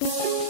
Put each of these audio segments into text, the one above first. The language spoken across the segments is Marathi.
अष्टगंध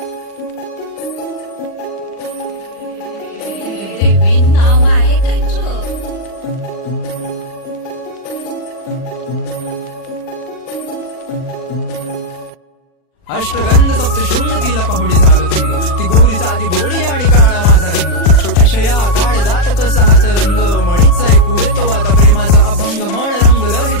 सप्तशृंगीला पाहुणी झालं रंग ती गोरी साधी भोळी आणि काळा माझा रंग छोट्याशा या काळजात कसा हाच रंग म्हणीच ऐकू येतो आता प्रेमाचा अभंग म्हण रंग रंग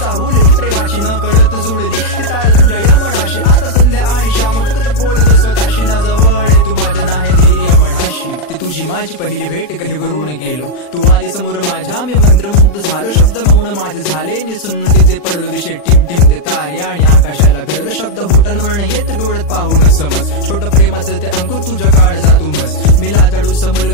चाहुली प्रेमाची न कळत जुळली तुझ्या मनाशी आता संध्या आणि श्याम पोळत स्वतःशी ना जवळ तू माझ्या नाही ध्येय मनाशी ती तुझी माझी पहिली भेट कधी वरून गेलो तू आली समोर माझ्या मी मंत्रमुग्ध झालो शब्द मौन माझे झाले निसून तिथे पडलो दिशे टिम टिम ते तारे आणि आकाशाला भेटलो शब्द होटलवर येत डोळ्यात पाहून समज छोटं प्रेमाचं ते अंकुर तुझ्या काळजात उमस मिला तडू समोर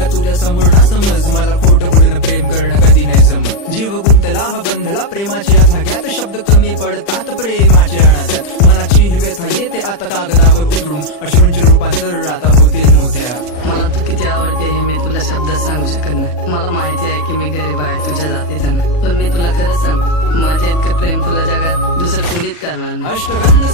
तुझ्या समोर ना समज मला खोटं बोलणं प्रेम करणं कधी नाही समज जीव गुंतला बंधला प्रेमाच्या धाग्यात शब्द कमी पडतात प्रेमाच्या अनाथ्यात मनाची व्यथा येते आता कागदावर उतरून अश्रूंच्या रूपांतर आता होते मोठ्या मला तू किती आवडते हे मी तुला शब्दात सांगू शकत नाही मला माहिती आहे की मी गरीब आहे तुझ्या जातीचा पण मी तुला खरं सांग माझे इतकं प्रेम तुला जगात दुसरं कुणीच करणार नाही अष्टगंध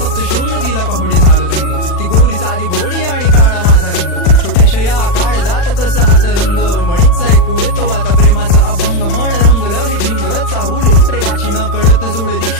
सप्तशृंगीला पाहुणी झालं रंग ती गोरी साधी भोळी आणि काळा माझा रंग छोट्याशा या काळजात कसा हाच रंग म्हणीच ऐकू येतो आता प्रेमाचा अभंग म्हण रंग रंग चाहुली प्रेमाची न कळत जुळली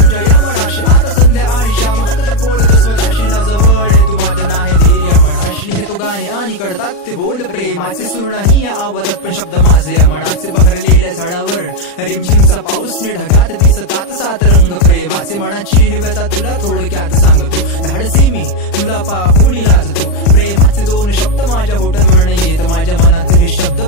तुझ्या या मनाशी आता संध्या आणि श्याम पोळत स्वतःशी ना जवळ तू माझ्या नाही ध्येय मनाशी हे तो गाणे आणि कळतात ते बोल प्रेमाचे सूर नाही आवडत पण शब्द माझे मनाचे बहरलेल्या झाडावर रिमझिमचा पाऊस ढगात दिसतात सात रंग प्रेमाचे मनाची व्यथा तुला थोडक्यात सांगतो धाडसी मी तुला पाहुणी लाजतो प्रेमाचे दोन शब्द माझ्या बोटांवर येत माझ्या मनाचे हे शब्द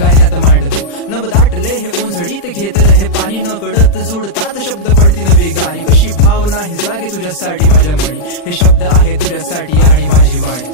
गायनात मांडतो नभ दाटले हे ओंजळीत घेत हे पाणी न कळत जुडतात शब्द पडती नवी गाणी कशी भावना ही जागी तुझ्यासाठी माझ्या मणी हे शब्द आहे तुझ्यासाठी आणि माझी वाणी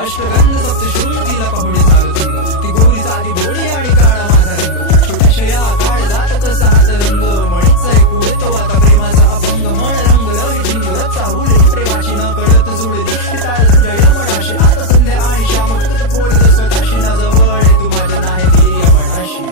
अष्टगंध सप्तशृंगीला पाहुणी झालं रंग ती गोरी साधी भोळी आणि काळा माझा रंग छोट्याशा या काळजात कसा हाच रंग म्हणीच ऐकू येतो आता प्रेमाचा अभंग म्हण रंग रंग चाहुली प्रेमाची न कळत जुळली तुझ्या या मनाशी आता संध्या आणि श्याम पोळत स्वतःशी ना जवळ तू माझ्या नाही ध्येय मनाशी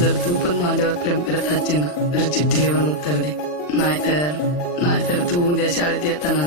जर तू पण माझ्यावर प्रेम करत असती ना तर चिठ्ठी घेऊन उत्तरली नाहीतर तू उद्या शाळेत येताना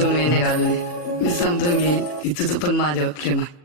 2 महिने घालवले मी समजून घेईन की तुझं पण माझ्यावर प्रेम आहे